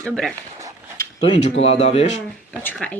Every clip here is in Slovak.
Dobre. To nie je čokoláda, vieš? Počkaj.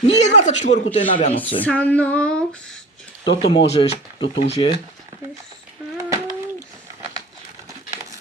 Nie, 24, to je na Vianoce. 16. Toto môžeš, toto už je.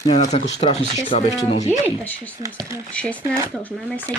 Nie, na to ako strašne si škrábe ešte Je nožičky. tá 16. 16, to už máme 17.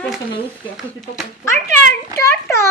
Posledné ľudské, ako si popaš. Toto.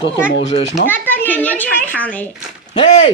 Toto môžeš, no. Toto Také nemôžeš. nečakané. Hej!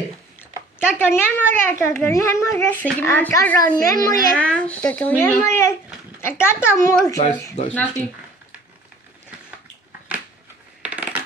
Toto nemôžeš. Toto nemôžeš. A 17, toto nemôžeš. 17. Toto nemôžeš. A toto môžeš. Daj si Na ešte. ty.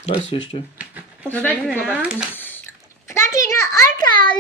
Daj si ešte. No daj ti klobásku. Tatino, otol.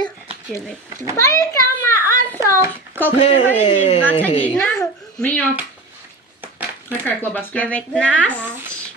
19. Polika má otol. Koľko treba vidieť? 21? Miňo. Aká je klobáska? 19.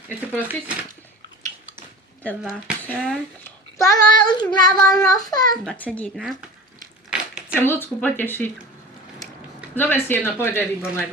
Ešte prostíš? 20. Toto je už na Vánoce. 21. Chcem ľudsku potešiť. Zober si jedno, povedz, že je výborné.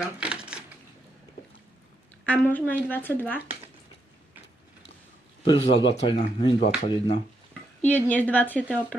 A možno aj 22? To je za 21, nie 21. Je dnes 21.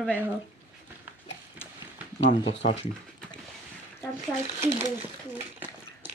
Nám to stačí. Tam sa idú tu.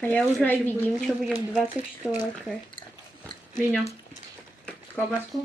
A ja už aj vidím, čo bude v 24. Miňo. Klobásku.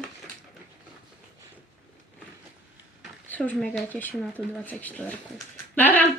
Sa už mega teším na tú 24. Nahrám.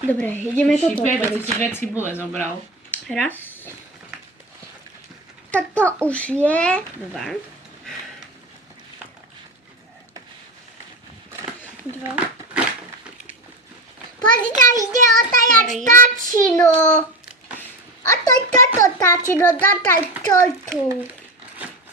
Dobre, ideme toto Šipe, otvoriť. si dve cibule zobral. Raz, Toto už je. 2. 2. Počkaj, ide otajať Tri. tačinu. A to je toto tačino, dataj to tu.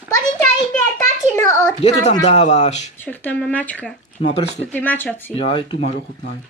Počkaj, ide tačino otajať. Kde to tam dávaš? Však tam má mačka. No a prečo? To je mačací. Ja aj tu máš ochutnaj.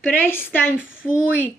Prestaň, fuj.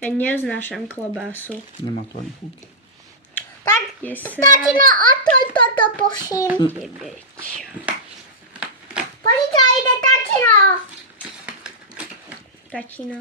Ja neznášam klobásu. Nemá to ani chuť. Tak, 10. tačino, o to toto prosím. 9. Počkaj, ide tačino. Tatino.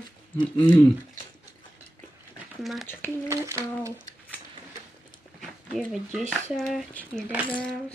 Mačky, au. 9, 10, 11.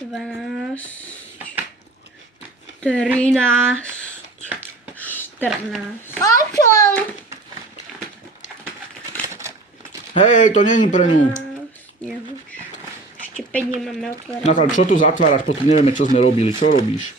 12, 13, 14. Osem. Hej, to není pre ňu. 15, nehuč. Ešte 5 nemáme otvorené. Natal, čo tu zatváraš? Potom nevieme, čo sme robili. Čo robíš?